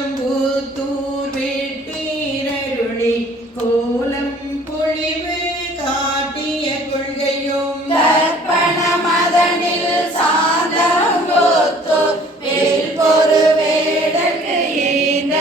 ஏலம்பூத்தூர் வெட்டீரருளி கோலம் பொழிவு காட்டிய கொள்கையும் தர்ப்பண மதனில் சாந்தம்பூத்து வேல்பொரு வேடற்கு ஈந்த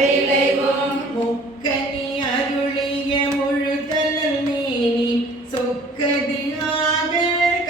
விளைவும் முக்கனி அருளிய முழுதல் மேனி சொக்கதியாக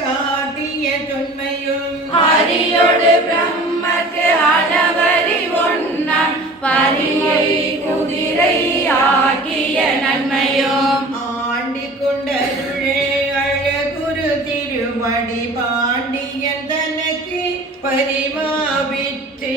காட்டிய தொன்மையும் அரியோடு பிரம்மக்கு அளவறி ஒன்னம் பரியை குதிரை ஆகிய நன்மையும் ஆண்டு கொண்டருளே அழகுரு திருவடி பாண்டியன் தனக்கு பரிமாவிற்று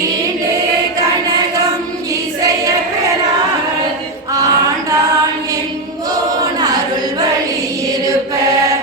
ஈண்டே கனகம் இசைய பெறாது ஆண்டான் எங்கோன் அருள் வழி இருப்ப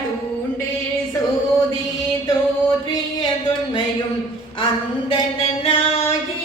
தூண்டு சோதி தோற்றிய தொன்மையும் அந்தனாகி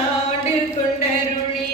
ஆண்டு கொண்டருளி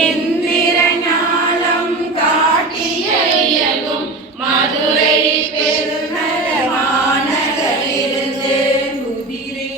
இந்திர ஞானம் காட்டிய இயல்பும் மதுரை பெருநர மாநகரிலிருந்து குதிரை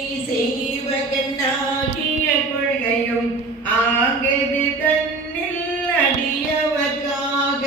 செய்வகனாகிய கொள்கையும் ஆகது தன்னில் அடியவர்க்காக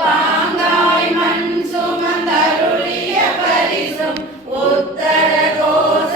பாங்காய் மண் சுமந்தருளிய பரிசும் உத்தர கோச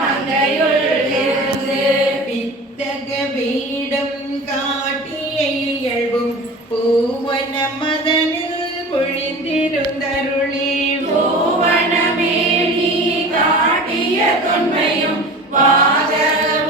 மங்கையுள் இருந்து பித்தக வேடம் காட்டிய இயல்பும் பூவன மதனில் பொழிந்திருந்தருளி பூவனமேனி காட்டிய தொன்மையும் வாத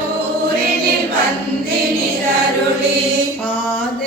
ஊரினில் வந்தினிதருளி பாத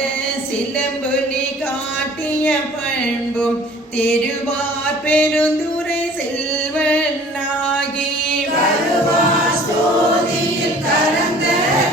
சிலம்புலி காட்டிய பண்பும் திருவார் பெருந்துரை செல்வனாகி வருவார் சோதியில் கலந்த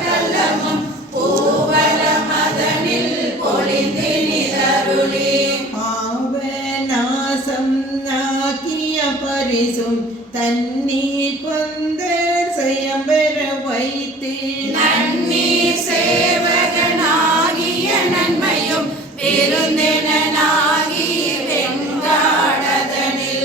கள்ளமும் பூவல மதனில் பொழிந்தினிதருளி பாவநாசம் ஆக்கிய பரிசும் தண்ணீர் பந்தர் செயம்பெற வைத்து நன்னீர் சேவகனாகிய நன்மையும் விருந்தினனாகி வெங்காடதனில்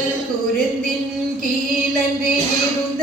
குருந்தின் கீழன்று இருந்த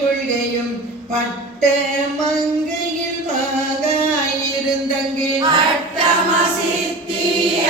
கொள்கையும் பட்ட மங்கையில் பாகாயிருந்தங்கு அட்டமசித்தி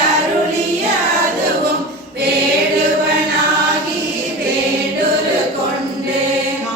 அருளிய அதுவும் வேடுவனாகி வேடுரு கொண்டு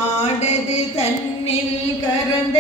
ஆடது தன்னில் கறந்த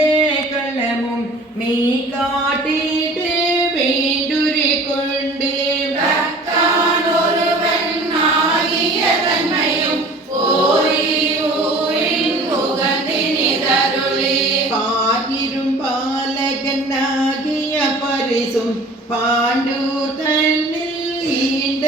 களமும் மெய் காட்டிட்டு வேண்டுரை கொண்டு பக்தான் ஒருவன் ஆகிய தன்மையும் ஓரி ஊரின் புகழ்ந்தினிதருளி பாயிரும் பாலகனாகிய பரிசும் பாண்டூர் தன்னில் ஈண்ட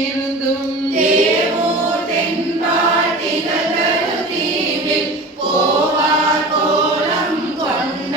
இருந்தும் தேவூர் தென்பால் திகழ்தரு தீவில் போவார் கோலம் கொண்ட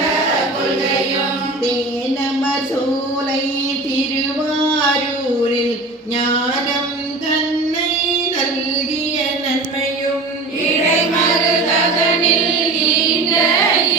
கொள்கையும் தேனமர் சோலை திருவாரூரில் ஞானம் தன்னை நல்கிய நன்மையும் இடைமருதனில் ஈண்ட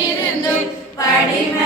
இருந்தும் படிம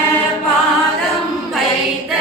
பாதம் வைத்த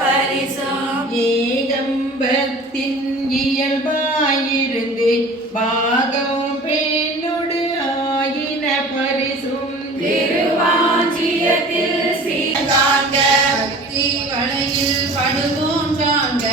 பரிசும் ஏகம்பத்தின் இயல்பாயிருந்து பாகம் பெண்ணொடு ஆயின பரிசும் திருவாஞ்சியத்தில் சீர்காண்க பக்தி வளையில் படுவோன் காண்க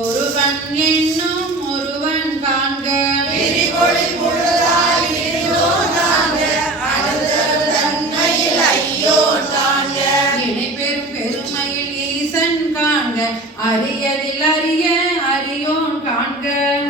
ஒருவன் என்னும் ஒருவன் காண்க விரிபொழி முழுதாய் விரிவோன் காண்க அழுதல் தன்மையில் ஐயோன் காண்க இணைப்பெரும் பெருமையில் ஈசன் காண்க அரியதில் அறிய அரியோன் காண்க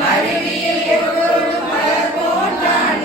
அருவியில் எப்பொழுது மலர்போன் காண்க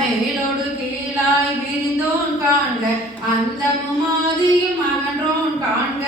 மேலோடு கீழாய் விரிந்தோன் காண்க அந்தமும் ஆதியும் அகன்றோன் காண்க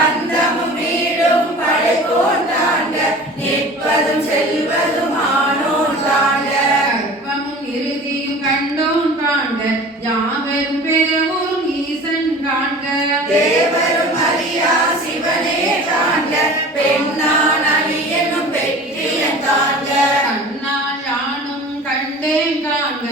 அந்தமும் வீடும் படைப்போன் காண்க நிற்பதும் செல்வதும் ஆனோன் காண்க கற்பமும் இறுதியும் கண்டோன் காண்க யாவரும் பெறவோன் ஈசன் காண்க தேவரும் அறியா சிவனே காண்க பெண்ணான் அழியனும் பெற்றியன் காண்க கண்ணால் யானும் கண்டேன் காண்க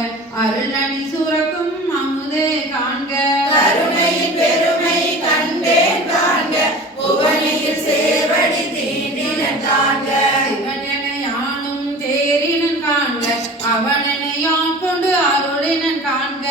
அருளணி சுரக்கும் அமுதே காண்க கருணையின் பெருமை கண்டேன் காண்க புவனியில் சேவடி தீண்டின காண்க சிவனென யானும் தேரினன் காண்க அவனென யான் கொண்டு அருளினன் காண்க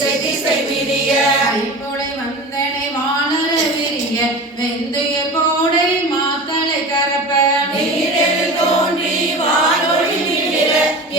திசை திசை விரிய ஐம்பொடை வந்தனை வானர விரிய வெந்துய கோடை மாத்தளை கரப்ப நீரில் தோன்றி வானொலி மிளிர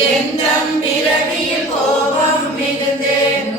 எந்தம் பிறவியில் கோபம் மிகுந்து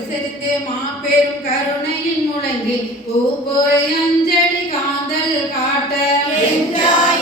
சிரித்து மாபெரும் கருணையின் முழங்கி பூப்பொறை அஞ்சலி காந்தல் காட்ட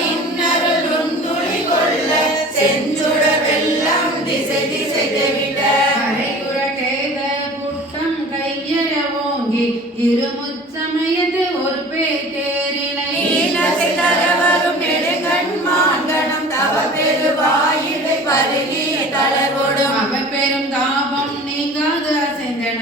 இன்னருள் உந்துளி கொள்ள செஞ்சுட வெள்ளம் திசை திசை தெவிட கரையுற கேத புட்டம் கையற ஓங்கி இருமுச்சமயத்து ஒரு பேய் தேரினை நீனசை தரவரும் நெடுங்கண் மாங்கணம் தவ பெருவாயிடை பருகி தளர்வொடும் அவ பெரும் தாபம் நீங்காது அசைந்தன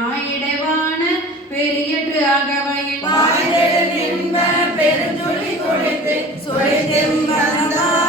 ஆயிடைவான பெரியற்று அகவையில் வாய்தெழு நின்ப பெருந்துளி குளித்து சுழித்தெம்பந்தாம்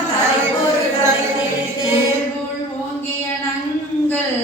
கரைபொரு கரைத்தெளித்து போல் ஓங்கிய நங்கள்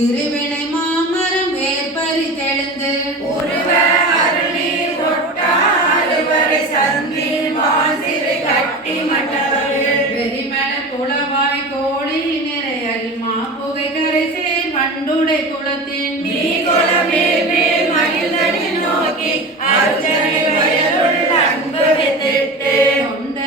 இருவினை மாமரம் வேற்பறி தெழுந்து உருவ அருளீர் ஒட்டா அறுவரை சந்தில் வாசிறு கட்டி மட்டவர்கள் வெறிமண குளவாய் கோழி நிறையல் மாப்புகை கரை சேர் வண்டுடை குளத்தின் நீ குலமே மேல் மகிழ்ந்தடி நோக்கி அர்ச்சனை வயலுள் அன்பு வித்திட்டு தொண்ட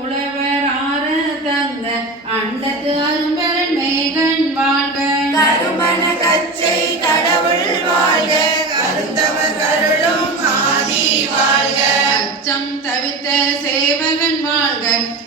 உழவர் ஆற தந்த அண்டத்து அரும்பெறன் மேகன் வாழ்க கருமண கச்சை கடவுள் வாழ்க கருந்தவர் கருளும் ஆதி வாழ்க அச்சம் தவிர்த்த சேவகன் வாழ்க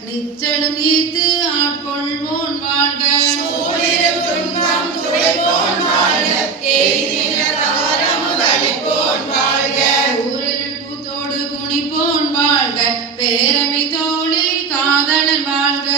நிச்சலும் ஈத்து ஆட்கொள்வோன் வாழ்க சூழிரும் துன்பம் துடைப்போன் வாழ்க எய்தின தாரமுதளிப்போன் வாழ்க ஊரில் பூத்தோடு குனிப்போன் வாழ்க பேரமை தோழி காதலன் வாழ்க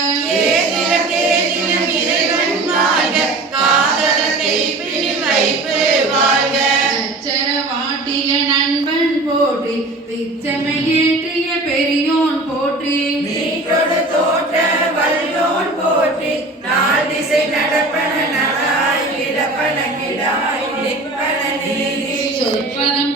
ஏதிர கேதினம் இறைவன் வாழ்க காதல கைப்பினில் வைப்பு வாழ்க அச்சர வாட்டிய நண்பன் போற்றி விச்சமை ஏற்றிய பெரியோன் போற்றி நீற்றொடு தோற்ற வல்லோன் போற்றி நாள் திசை நடப்பன நடாய் கிடப்பன கிடாய் நிற்பன நீதி சொற்பதம்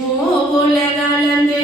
மூவுலகலந்து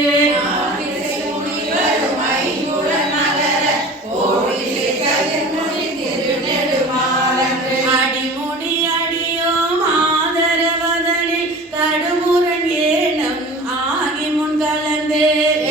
ஆதிசை முனிவரும் ஐங்குல நகர கோடிசை கதிர்முனி திருநெடுமாலன்று அடிமுடி அடியோம் ஆதரவதனில் கடுமுரண் ஏனம் ஆகி முன் கலந்து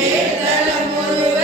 ஏதலம் ஒருவ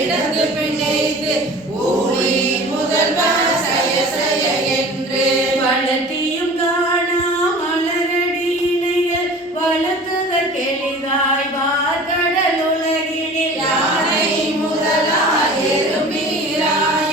இடந்து பிணைத்து ஊழி முதல்வ சய சய என்று வளர்த்தியும் காணா மலரடி இணையல் வளர்த்ததற் கெளிதாய் வார்கடல் உலகினில் யானை முதலாய் எறும்பீராய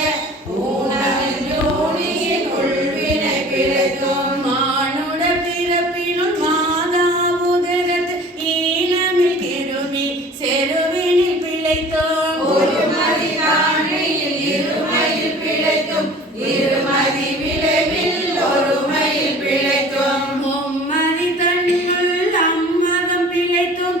ஊனமில் யோனியின் உள்வினை பிழைத்தோம் மானுட பிறப்பினுள் மாதா உதரத்து ஈனமில் கிருமி செருவினில் பிழைத்தோம் ஒரு மதி காணையில் இருமையில் பிழைத்தும் இருமதி விளைவில் ஒருமையில் பிழைத்தோம் மும்மதி தன்னுள் அம்மதம் பிழைத்தும்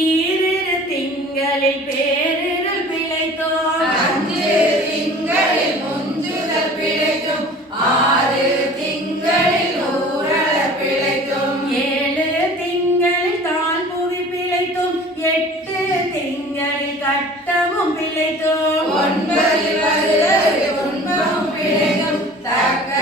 ஈரிரு திங்களில் பேரிரல் பிழைத்தோம் அஞ்சு திங்களில் முஞ்சுதல் பிழைத்தும் ஆறு திங்களில் ஊரலர் பிழைத்தும் ஏழு திங்களில் தாழ் புவி பிழைத்தும் எட்டு திங்களில் கட்டமும் பிழைத்தோம் ஒன்பது வருடர் உண்பமும் பிழைத்தும் தக்க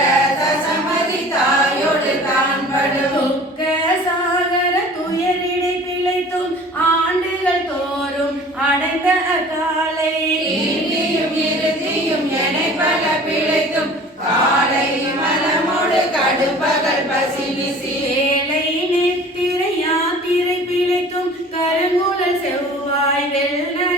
தசமதி தாயோடு காண்படும் துக்க சாகர துயரிடை பிழைத்தும் ஆண்டுகள் தோறும் அடைந்த அக்காலை இறுதியும் இறுதியும் எனை பல பிழைத்தும் காலை மலமோடு கடுப்பகல் பசி நிசி வேலை நெத்திரை யாத்திரை பிழைத்தும் கருங்குழல் செவ்வாய் வெள்ளை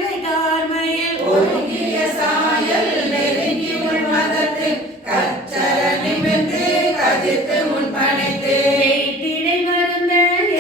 கார்மையில் ஒருங்கிய சாயல் நெருங்கி உள் மதத்தில் கச்சர நிமிர்ந்து கதிர்த்து முன் பனைத்து எய்திடை மருந்த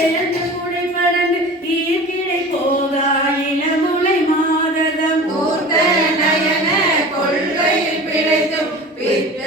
எழுந்து குடை பறந்து ஈர்க்கிடை போகா இளமுலை மாததம் ஊர்த்த நயன கொள்கையில் பிழைத்தும் பித்த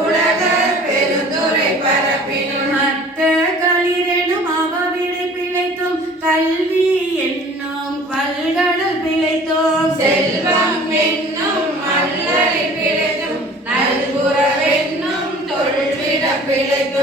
உலக பெருந்துரை பரப்பினும் மத்த களிரெனும் அவவிடை பிழைத்தும் கல்வி என்னும் பல்கடல் பிழைத்தோம் செல்வம் என்னும் மல்லரை பிழைத்தும் நல்குறவென்னும் தொல்விட பிழைத்தோம்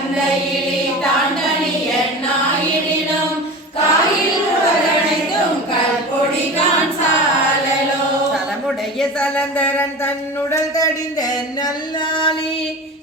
தந்தையிலே தாண்டனிய நாயிடினும் காயில் உலகனைத்தும் கற்பொடி காண்சாலலோ தலமுடைய சலந்தரன் தன்னுடல் தடிந்த நல்லாளி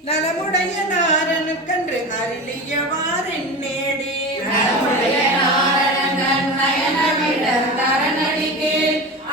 நலமுடைய நாரனுக்கன்று அருளியவாறென் நேடி நலமுடைய நாரணன் நயனவிடந்தரனடிக்கு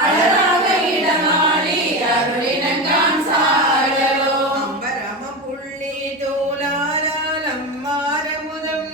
அழகாக இடமாடி அருளினங்கான் சாழலோ அம்பரம புள்ளி தோளாலம் மாரமுதம்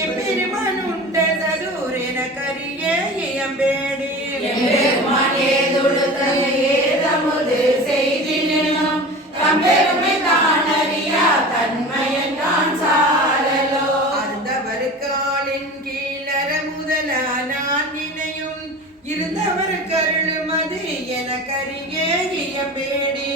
எம்பெருமானுண்ட சதூரென கரிய இயம்பேடி எம்பெருமான் ஏதுடுத்தல் ஏதமுது செய்தினும் தம்பெருமை தானறியா தன்மையன் தான் சாழலோ அருந்தவர் காலின் கீழற முதல நான் நினையும் இருந்தவர் கருளுமது என கரிய இயம்பேடி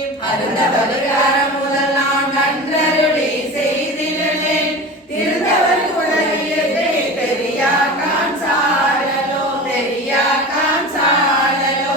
அருந்தவருக்கார முதல் நான் கன்றருளி செய்தினேன் திருந்தவர் குழலியதே பெரியார் கான் சாழலோ பெரியார் கான் சாழலோ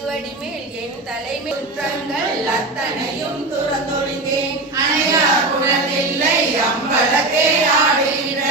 வடிமேல் என் தலைமை குற்றங்கள் அத்தனையும் துறந்தொழிந்தேன் அணையா குணத்தில்லை அம்பலத்தே ஆடுகின்ற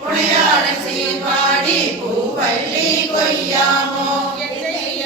புனையாட சீர்பாடி பூவள்ளி கொய்யாமோ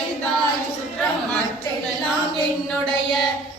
என் தாய் சுற்றம் மற்றெல்லாம் என்னுடைய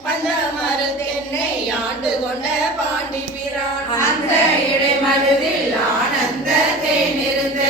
வந்த மருந்தென்னை ஆண்டு கொண்ட பாண்டி பிரான் அந்த இடைமருதில் ஆனந்த தேனிருந்த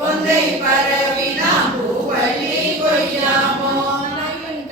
கொந்தை பரவினாம் பூவள்ளி கொய்யாமோ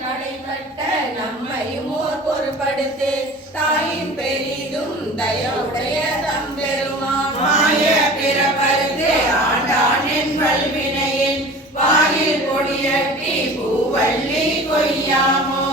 கடைப்பட்ட நம்மையும் ஓர் பொறுப்படுத்து தாயின் பெரிதும் தயவுடைய தம்பெருமான் மாய பிறப்பருந்து ஆண்டான் என் வல்வினையின் வாயில் கொடியட்டி பூவள்ளி கொய்யாமோ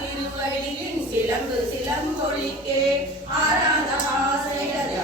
திருவடியின் சிலம்பு சிலம்பொழிக்கே ஆராத ஆசையது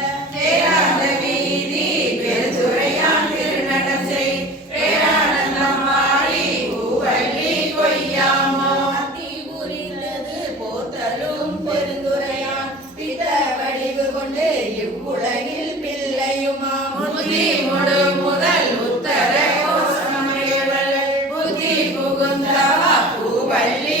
தேராத வீதி பெருந்துரையான் திருநடம் செய் பேரானந்தம் மாறி பூவள்ளி கொய்யாமோ அத்தி புரிந்தது போத்தலும் பெருந்துரையான் பித வடிவு கொண்டு இவ்வுலகில் பிள்ளையுமா முத்தி முடு முதல் உத்தர கோசமயவள் புத்தி புகுந்தவா பூவள்ளி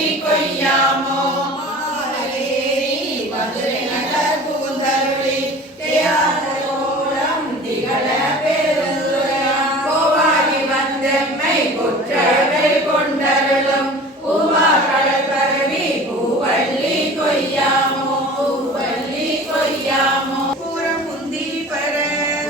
கொய்யாமோ மாலேரி மதுரை நகர் புகுந்தருளி தேயாதோரம் திகழ பெருந்துரையான் கோவாகி வந்தெம்மை கொற்றவை கொண்டருளும் பூவா கடல் பரவி பூவள்ளி கொய்யாமோ பூவள்ளி கொய்யாமோ புறமுந்தி பர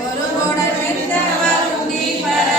ஒரு கொடர்ந்தவர் உந்தி பர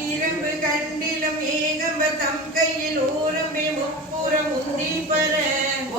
ஈரம்பு கண்டிலும் ஏகம்ப தம் கையில் ஓரம்பே முப்புறம் உந்தி பர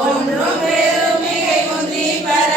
ஒன்றும் பெருமிகை உந்தி பர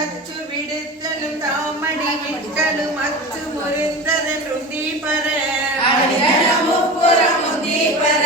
அச்சு விடுத்தலும் தாமடி விட்டலும் அச்சு முறிந்ததன் ருந்தி பர அடிகள முப்புறம் உந்தி பர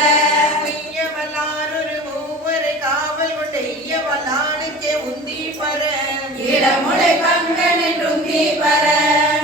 ஐயவல்லாரொரு மூவரை காவல் கொண்ட ஐயவல்லானுக்கே உந்தி பர இடமுலை பங்கனின் உந்தி பர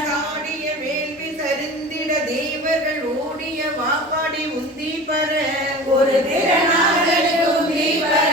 காடிய வேள்வி தருந்திட தேவர்கள் ஓடிய வாப்பாடி உந்தி பர ஒரு திறனாகனுக்கு உந்தி பர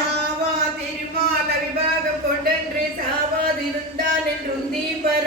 சாவா திருமால விபாகம் கொண்டன்று சாவாதிருந்தான் என்று உந்தி பர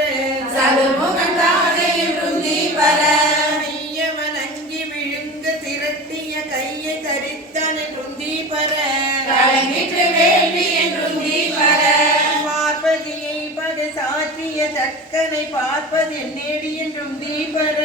சதுமுகன் தாதையின் உந்தி பர ஐயவன் அங்கி விழுங்க திரட்டிய கையை தரித்தான் என்று உந்தி பர கலங்கிற்று வேள்வி என்றுந்தி பர பார்ப்பதியை பது சாற்றிய தக்கனை பார்ப்பது என்னேடி என்றும் தீபர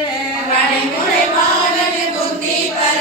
கடைமுறை பாகனுக்கு உந்தி பர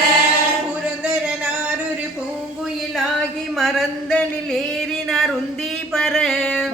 புரந்தரனாரொரு பூங்குயிலாகி மறந்தனில் ஏறினார் உந்தி பர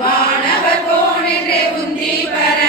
வானவர் கோணென்றே உந்தி பர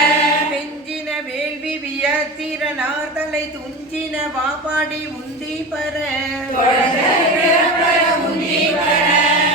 பெஞ்சின வேள்வி வியத்திரனார் தலை துஞ்சின வாப்பாடி உந்தி பர உந்தி பர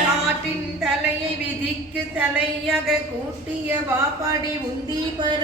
காட்டின் தலையை விதிக்கு தலையாக கூட்டிய வாப்பாடி உந்தி பர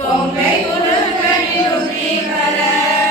கொம்பை குறுக்கனில் உந்தி பர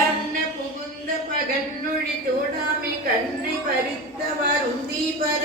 கண்ண புகுந்த பகன்னொழி தோடாமை கண்ணை பறித்தவர் உந்தி பர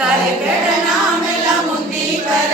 தலைகட நாமெல்லாம் உந்தி பர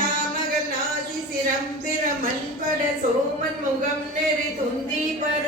நாமகள் நாசி சிரம்பிர மண்பட சோமன் முகம் நெறி துந்தி பர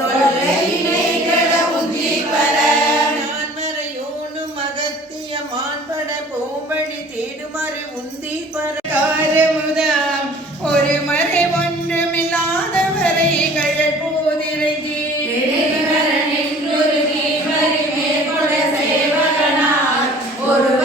தொல்லையினை கட உந்தி பர நான்மறையோனு மகத்திய மான்பட போம்படி தேடுமாறு உந்தி பர காரமுதாம் ஒரு மறை ஒன்றுமில்லாதவரை கழல் போதிரைஞ்சி நின்றுருகி மறிமே கொட சேவகனார் ஒருவர்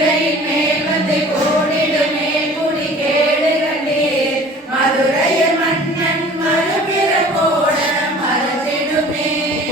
குதிரையின் மேல் வந்து கோடிடுமே குடி கேடு கண்டீர் மதுரையில் மன்னன் மறுபிற போட மறந்திடுமே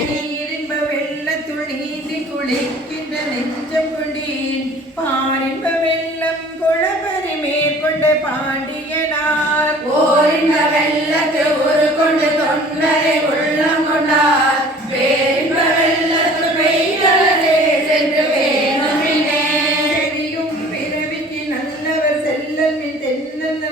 நீரின்ப வெள்ளத்துள் நீந்தி குளிக்கின்ற நெஞ்சம் கொண்டீன் பாரின்ப வெள்ளம் குளப்பறி மேற்கொண்ட பாண்டியனார் ஓரின்ப வெள்ளத்து உரு கொண்டு தொண்டரை உள்ளம் கொண்டார் பேரின்ப வெள்ளத்து பெய்களே சென்று வேணுமினே செடியும் பிறவிக்கு நல்லவர் செல்லல் மின் தென்னல்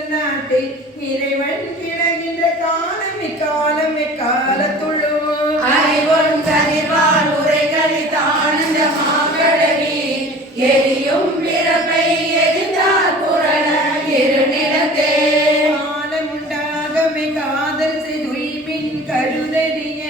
நாட்டில் இறைவன் கிடகின்ற காலம் இக்காலம் எக்காலத்துள்ளோ அறிவொன் கதிர்வாள் உரைகளி தானந்த மாகடவி எரியும் பிறப்பை எரிந்தார் புரண இருநிலத்தே ஞானமுண்டாகவே காதல் செய்துய்மின் கருதறிய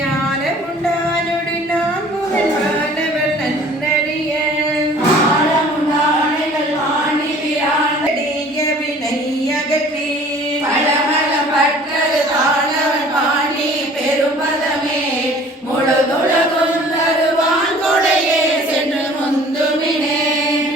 ஞானமுண்டானொடு நான் முதல் மாணவர் நன்னறிய ஆழமுண்டானைகள் வாணி விரான் அடைய வினை அகற்றே பழமள பற்றது தாழவன் பாண்டி பெரும்பதமே முழுதுலகும் தருவான் கொடையே சென்று முந்துமினே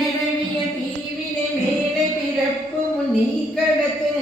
பிறவிய தீவினை மேலே பிறப்பு நீ கடத்து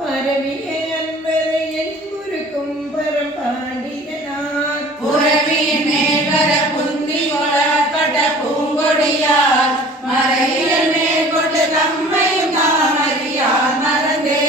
பரவிய அன்பரை என்புருக்கும் பரம்பாண்டியனார் புறவியின் மேல் வர புந்தி கொளப்பட்ட பூங்கொடியார் மறையில் மேற்கொண்டு தம்மையும் தாமறியார் மறந்தே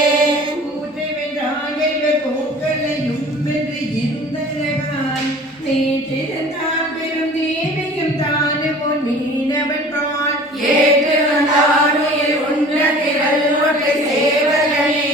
பூஜை வென்றாக இவர் பூக்களையும் வென்று இருந்தழகான் நேற்றிருந்தான் பெரும் தேவியும் தானுமோ மீனவன் பால் ஏற்று வந்தானுயிர் உண்ட திரள் ஒற்றை சேவகனே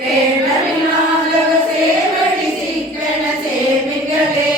தேவனாக சேவடி சிக்கன சேமிகளே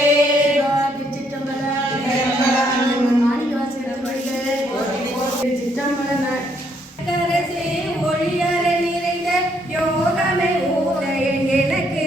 கரசே ஒளியற நிறைந்த யோகமே ஊரையன் எனக்கு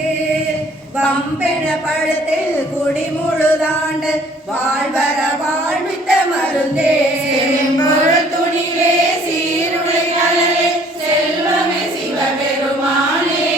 வம்பென பழுத்து குடி முழுதாண்டு வாழ்வர வாழ்வித்த மருந்தே செம்பொருள் துணிவே சீருடை அழகே செல்வமே சிவபெருமானே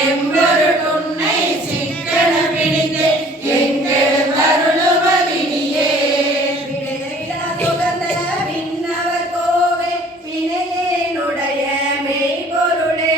எம்பொருள் உன்னை சிக்கன பிடித்து எங்கள் அருளுவதினியே சுகந்த விண்ணவர் கோவை வினையேனுடைய மெய்பொருளே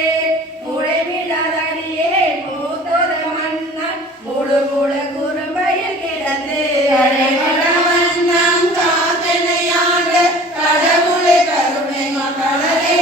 முறைவிடாதடியே மூத்தர மன்னன் முழு முழு குறும்பையில் கிடந்து அழைவனவன் காத்தனையாண்ட கடவுளை கருணை மகளே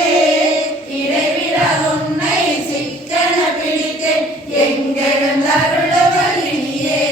இறைவிடாத உன்னை சிக்கன பிடித்து எங்களும் அருளுவதினியே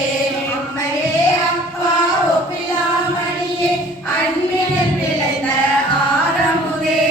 அம்மையே அப்பா ஒப்பிலாமணியே அன்பினில் விளைந்த ஆரமுதே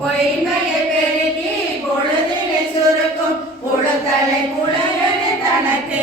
பொய்மையை பெருக்கி பொழுதினை சுருக்கும் புழுத்தலை புலகன தனக்கு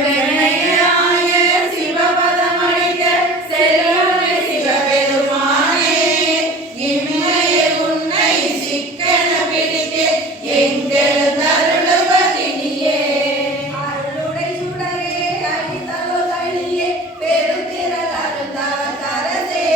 வெண்ணையாய சிவபதம் அளித்த செல்வமே சிவபெருமானே இம்மையை உன்னை சிக்கன பிடித்து எங்கள் அருளுவதினியே அருளுடை சுடரே அடித்தலோ தனியே பெருந்திரள் அருந்தார் தரசே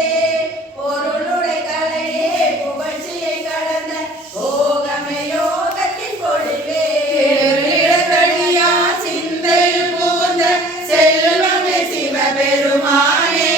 பொருளுடை கலையே புகழ்ச்சியை கடந்த போகமே யோகத்தின் பொழிவே திருநிழற்கடியா சிந்தையில் புகுந்த செல்வமே சிவபெருமானே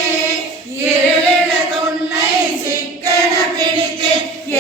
இருளிட துன்னை சிக்கன பிடித்து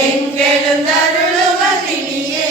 எங்களும் அருளுவதினியே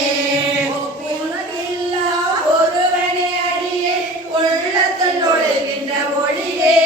ஒப்புணர்வில்லா ஒருவனே அடியே உள்ளத்துள் நுழைகின்ற ஒளியே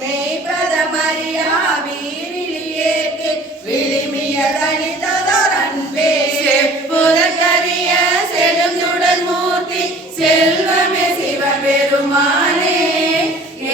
மெய்ப்பதமறியா வீரிலியேற்கு விளிமிய தனித்ததோர் அன்பே செப்புதற்கரிய செழுஞ்சுடர் மூர்த்தி செல்வமே சிவபெருமானே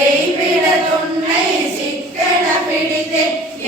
எய்விட துன்னை சிக்கன பிடித்து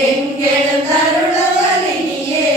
எங்களும் அருளுவதினியே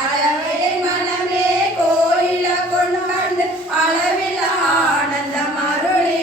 அளவையை மனமே கோயில கொண்டு அளவில ஆனந்தம் அருளி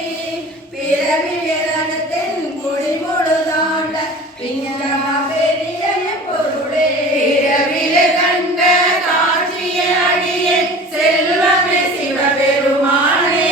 பிறவி வேதனத்தின் குடிமுழுதாண்ட பிஞ்சமா பெரிய பொருளே இரவிலே கண்ட காட்சிய அடியே செல்வமே சிவபெருமானே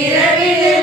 இரவிலே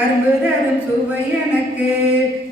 கரும்பு தரும் சுவை எனக்கு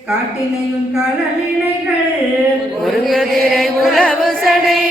காட்டினையும் கடலினைகள் ஒருங்குதிரை உழவு சடை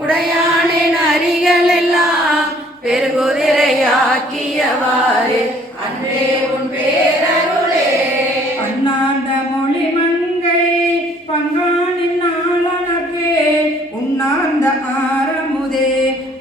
உடையானின் அரிகள் எல்லாம் பெருங்குதிரையாக்கியவாறு அன்றே உன் பேரருளே. அண்ணாந்த மொழி மங்கை பங்கானின் நாளனக்கே உண்ணாந்த ஆரமுதே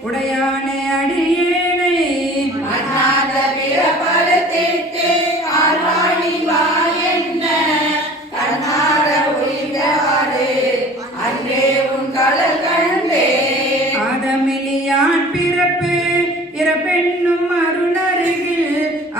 உடையானே அடியேனை அண்ணாத பிறப்பறுத்திட்டு ஆழ்வாணி வா என்ன கண்ணார ஒழிந்தவாறு அன்றே உன் கடல் கண்டே. ஆதமிலியான் பிறப்பு இறப்பெண்ணும் அருணருகில்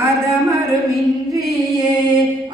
அதமருமின்றியே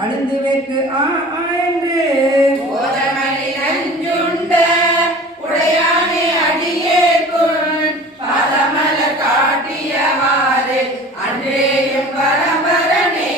அழுந்து வைக்கு என்று ஓதமணி நஞ்சுண்ட உடையானே அடியேற்குள் பாதமல காட்டியவாறு அன்றேயும் பரம்பரனே.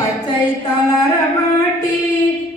பச்சை தளரமாட்டி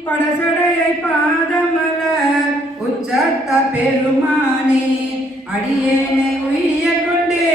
படசடையை பாதமலர் உச்சத்த பெருமானே அடியேனை உய்ய கொண்டே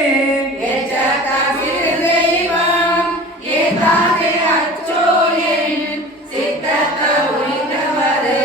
ஏற்றதா சிறு தெய்வம் ஏதாதே அச்சோயன் சித்தத்த உயிர்ந்தவரு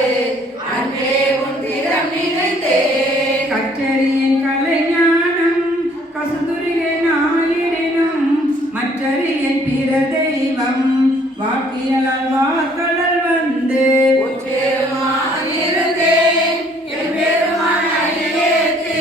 அன்றே உன் திறம் நினைத்தே. கற்றறியின் கலைஞானம் கசுதுரியை நாயினும் மற்றறியின் பிற தெய்வம் வாக்கியலால் வாக்கடல் வந்து உற்றேருமாயிருந்தேன் எம்பெருமான் அடியேற்கு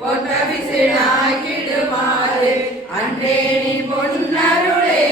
பொன்னபிசிடாக்கிடுமாறு அன்றே நீ பொன்னருளே.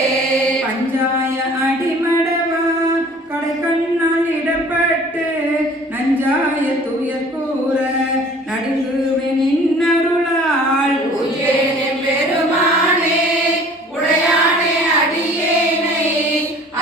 பஞ்சாய அடிமடவா கடை கண்ணால் இடப்பட்டு நஞ்சாய துயர் கூற நடுங்குவேன் இன்னருளால் உய்யேன் எம்பெருமானே உடையானே அடியேனை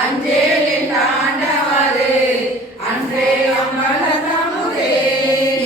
அஞ்சேலின் ஆண்டவரு அன்றே அம்பலதமுதே.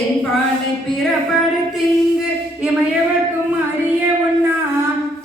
என் பாலை பிறப்பறுத்திங்கு இமையவர்க்கும் அறிய ஒண்ணா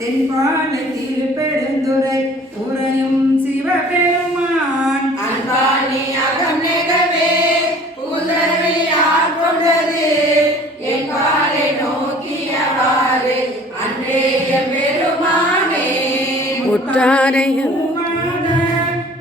தென்பாலை திருப்பெருந்துரை உறையும் சிவபெருமான் அன்பானி அகம் நெகவே புகுந்தருளியார் கொண்டது என் பாலை நோக்கியவாறு அன்றே எம்பெருமானே. முற்றாரையும்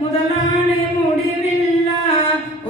முதலானை முடிவில்லா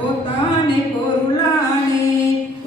ஓத்தானே பொருளானே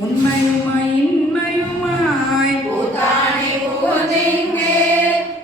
உண்மையுமாய் இன்மையுமாய் பூதானி புகுதிங்கே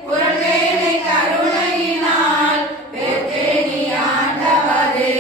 புறவேனை கருணையினால் பெற்றேனி ஆண்டவரே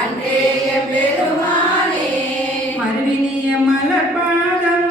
அன்றே எம்பெருமானே. மறுவினிய மலர்பாதம்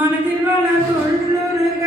மனதில் வள துள்ளுருக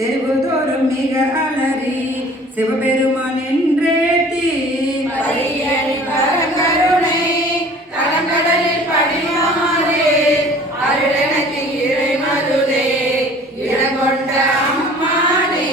தெருவுதோறும் மிக அலறி சிவபெருமான் என்றேத்தி பரியணி பரங்கருணை கலங்கடலில் படிமாறே அருளெனக்கு இறை மருதே இடங்கொண்ட அம்மானே.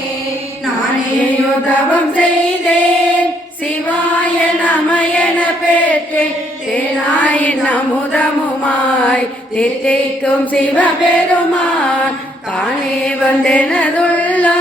நானேயோ தவம் செய்தேன் சிவாய நமயன பெற்றேன் தேனாயின் அமுதமுமாய் தித்திக்கும் சிவபெருமான் தானே வந்தெனதுள்ளா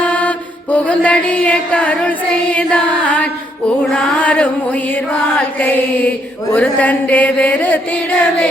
புகுந்தடிய கருள் செய்தான் ஊனாரும் உயிர் வாழ்க்கை ஒரு தன்றே வெறுத்திடவே.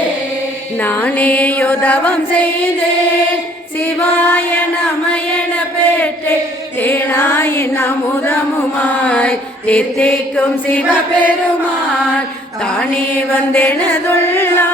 நானேயோ தவம் செய்தேன் சிவாய நமயன பெற்றேன் தேனாயின் அமுதமுமாய் தித்திக்கும் சிவபெருமான் தானே வந்தெனதுள்ளா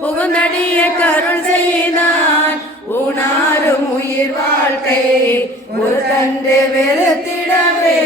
புகுந்தடிய கருள் செய்தான் ஊனாரும் உயிர் வாழ்க்கை ஒரு தன்று வெறுத்திடவே.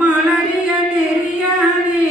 மலரிய நெறியானே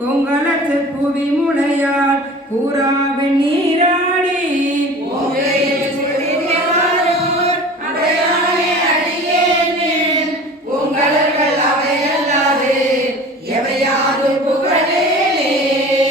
கொங்கலத்து புவி முளையார் கூறாவு நீராடி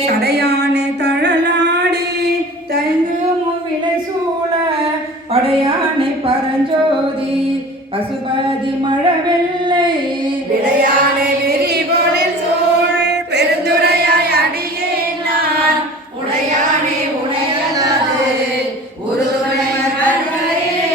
சடையானே தழலாடி தயங்குமு விலை சூழ படையானே பரஞ்சோதி பசுபதி மழவெல்லை விடையானை விரிபொழில் சூழ் பெருந்துரையாய் அடியேன் நான் உடையானே உடையலாது உறுதுணையர் கருணையே.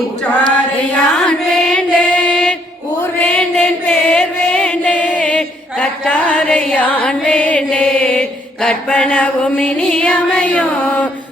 உற்றாரையான் வேண்டேன் ஊர் வேண்டேன் பேர் வேண்டேன் கற்றாரையான் வேண்டேன் கற்பனவும் இனியமையோ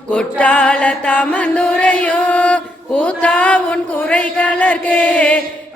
குற்றால தமந்துரையோ கூத்தா உன் குறை கலர்கே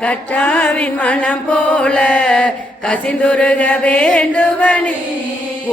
கற்றாவின் மனம் போல கசிந்துருக வேண்டுவனே.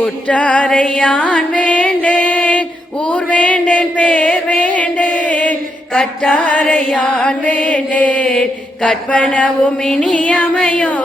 உற்றாரை யான் வேண்டேன், ஊர் வேண்டேன், பேர் வேண்டேன், கற்றாரை யான் வேண்டேன், கற்பனவும் இனியமையோ,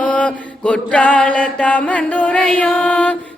குற்றால தமந்துரையோ,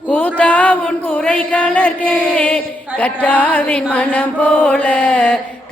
கூத்தாவுன் குறை கலர்கே, கற்றாவின் மனம் போல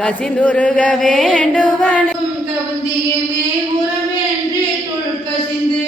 கசிந்துருக வேண்டுவனே. கவுந்தியுமே உறவென்றே தொல் கசிந்து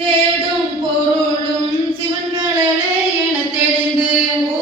தேடும் பொருளும் சிவன் கடலே என தெளிந்து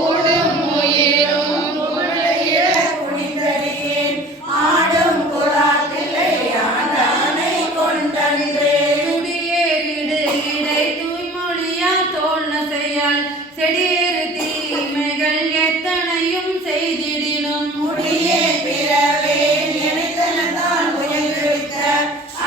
ஓடும் உயிரும் உடைய புனிதரேன், ஆடும் குலாத்திலே ஆண்டானை கொண்டன்றே. துடியேறிடு இடை தூய்மொழியா தோல் நசையால் செடியேறு தீமைகள் எத்தனையும் செய்திடினும் முடியே பிறவே நினைத்தனதான் உயர்வித்த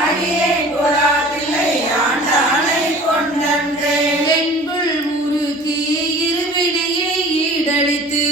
அடியேன் குலாத்திலே ஆண்டானை கொண்டன்றே. வெண்புல் முறுக்கி இருவினையை ஈடழித்து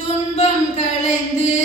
துன்பம் களைந்து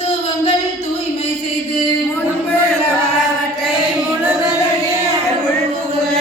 துவங்கள் தூய்மை செய்து முன்புள்ளவற்றை முழுதலே அருள் புகுல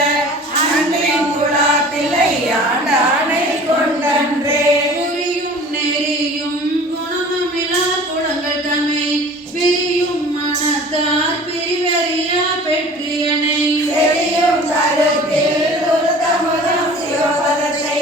அன்பின் குலாத்திலே ஆண்டானை கொண்டன்றே. புரியும் நெறியும் குணமமிலா குணங்கள் தம்மை பிரியும் மனத்தார் பிரிவறியா பெற்றியனை தெரியும் கருத்தில் ஒரு தமுதம் சிவபதத்தை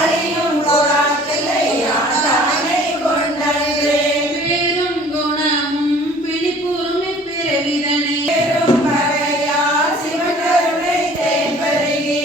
அறியும் குலாத்திலே ஆண்டானை கொண்டன்றே. பேரும் குணமும் பிணிப்புறுமை பிறவிதனை பெரும் வகையால் சிவகருணை தேன்பருகி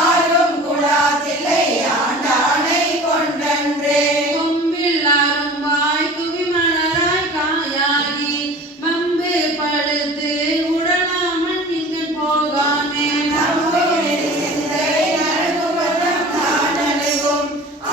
ஆறும் குலாத்திலே ஆண்டானை கொண்டன்றே. கொம்பில் அரும்பாய் குவிமலராய் காயாகி மம்பு பழுத்து உடனாமன் இங்கு போகாமே நம்முடைய சிந்தை நல்குவதம் நாடனையும்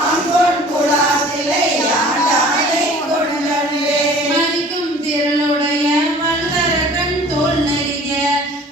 அங்கொன் குலாத்திலே ஆண்டானை கொண்டன்றே. மதிக்கும் திரளுடைய வல்லரகன் தோல் நெறிய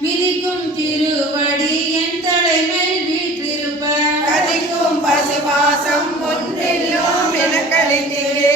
மிதிக்கும் திருவடி என் தலைமேல் வீற்றிருப்ப கதிக்கும் பசுபாசம் ஒன்றில்லோம் என கழித்தீரே,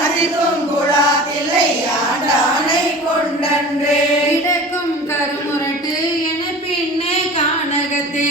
அதிக்கும் குலாத்திலே ஆண்டானை கொண்டன்றே. இடக்கும் கருமுரட்டு என பின்னே கானகத்தே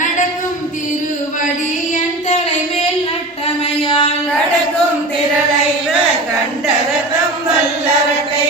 நடக்கும் திருவடி என் தலைமேல் நட்டமையால் நடக்கும் திரளைவர் கண்டரதம் வல்லரட்டை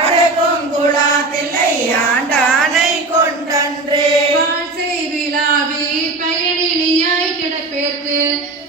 அடக்கும் குலாத்திலே ஆண்டானை கொண்டன்றே. வாழ்சை விழாவி பயனிலியாய் கிடப்பேற்கு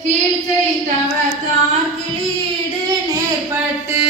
கீழ்சை தவத்தார் கிளீடு நேர்பட்டு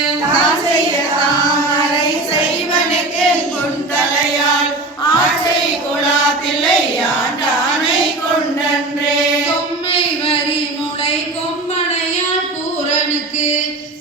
ஆசைய தாமரை செய்வனுக்கு குந்தலையால் ஆசை குலாத்திலே ஆண்டானை கொண்டன்றே. கொம்மை வரி முளை கொம்பனையால் கூரனுக்கு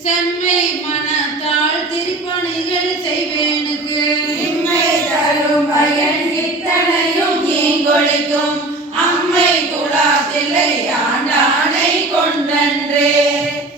செம்மை மனத்தால் திருப்பணிகள் செய்வேனுக்கு இம்மை தரும் பயன் இத்தனையும் ஈங்கொழிக்கும் அம்மை குலாத்திலே ஆண்டானை கொண்டன்றே.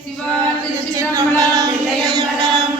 சிவா திருச்சிற்றம்பலம் இல்லையம்பலம்.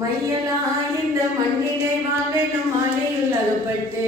மையலாய் இந்த மண்ணினை மாண்டெனும் மாலையில் அகப்பட்டு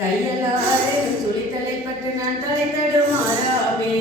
தையலாறு சுழி தலைப்பட்டு நான் தலை தடுமாறாமே.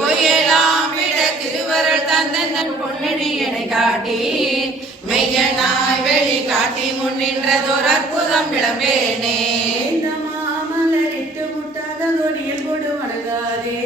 பொய்யலாம் விட திருவருள் தந்தன் பொன்னணி எனை காட்டி மெய்யனாய் வெளி காட்டி முன்னின்றதோர் அற்புதம் விளம்பேனே. இந்த மாமலரிட்டு முட்டாத கொடியில் கொடு வணங்காதே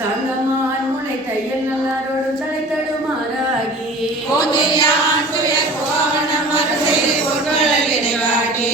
சாங்கமான் முனை தையல் நல்லாரோடு தலை தடுமாறாகி போதிரியான் துயர் போவனம் மறுசெய்தி பொருள்கள் இணைவாட்டி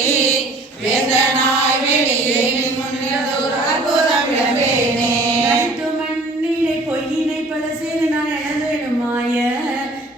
வேந்தனாய் வெளியே முன்னின்றதோர் அற்புதம் விளம்பேனே. கடித்து மண்ணினை பொய்யினை பல செய்து நான் இழந்தேனும் மாய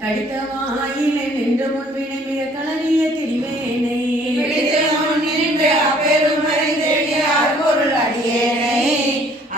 கடித்த வாயிலை நின்று முன்பினை மிக கலனிய திரிவேனை. பிடித்து முன்னின்று அப்பெருமறை தேடிய அற்பொருள் அடியேனை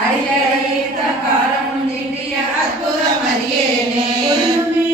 அடியடைத்த காலம் நின்றிய அற்புதம் அறியேனே. பொருளுமே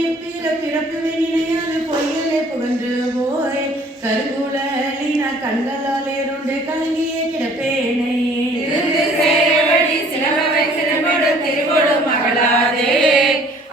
பிறப்பு வெளியினையாது பொய்யலை புகன்று போய் கருங்குழலின கண்களால் ஏறுண்டு கலங்கியே கிடப்பேனை. திருந்து சேவடி சிலம்பவை சிலம்படு திருவொடு மகளாதே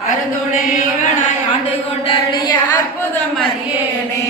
அருந்துணைவனாய் ஆண்டு கொண்டருளிய அற்புதம் அறியேனே.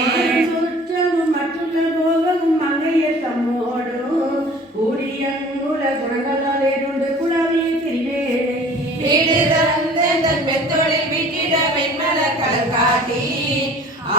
சுற்றமும் மற்றுள்ள போகமும் மங்கைய தம்மோடும் கூடியங்குல குணங்களால் ஏறுண்டு குழாவிய திரிவேனை. வீடு தந்தன் பெத்தொழில் விட்டிட வெண்மலர் கலர் காட்டி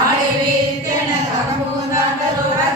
ஆடு வீழ்த்தன தகம்பூந்தாண்டதோர்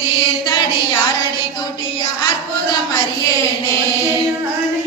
தீர்த்தடி யாரடி கூட்டிய அற்புதம் அறியேனே.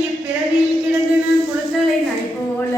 இப்பிறவியில் கிடந்து நான் குளத்தலை நாய் போல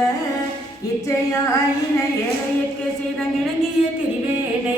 இச்சையாயின ஏழையற்க செய்த கிழங்கிய திரிவேனே.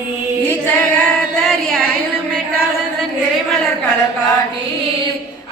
திரைமலர் களக்காட்டி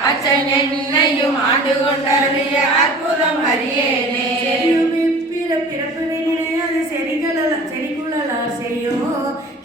அச்சன் என்னையும் ஆண்டு கொண்டறிய அற்புதம் அறியேனே. பிறப்பினையாது செறிகுழலார் செய்யும்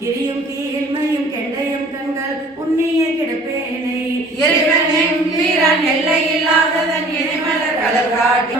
கிரியும் கீழ்மையும் கெண்டையும் கண்கள் உன்னிய கிடப்பேனை. இறைவனின் வீரன் எல்லையில்லாததன் இறைமலர் களக்காட்டி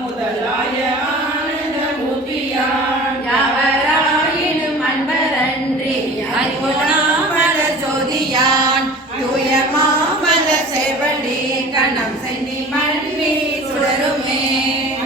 முதலாய ஆனந்த மூர்த்தியான் யாவராயினும் அன்பரன்றி அன்புணாமலர் ஜோதியான் தூய மாமலர் சேவடி கணம் சென்னி மண்ணி சுடருமே.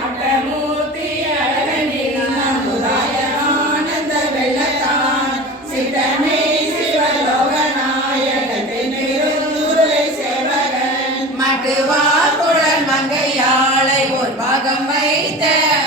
அட்டமூர்த்தி அழகனில் அமுதாய ஆனந்த வெள்ளத்தான் சிட்டமே சிவலோகநாயகன் திருந்துரை சேவகன் மட்டுவார் குழல் மங்கையாளை ஒரு பாகம் வைத்த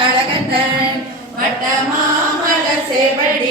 அழகந்தன் வட்ட மாமலர் சேவடி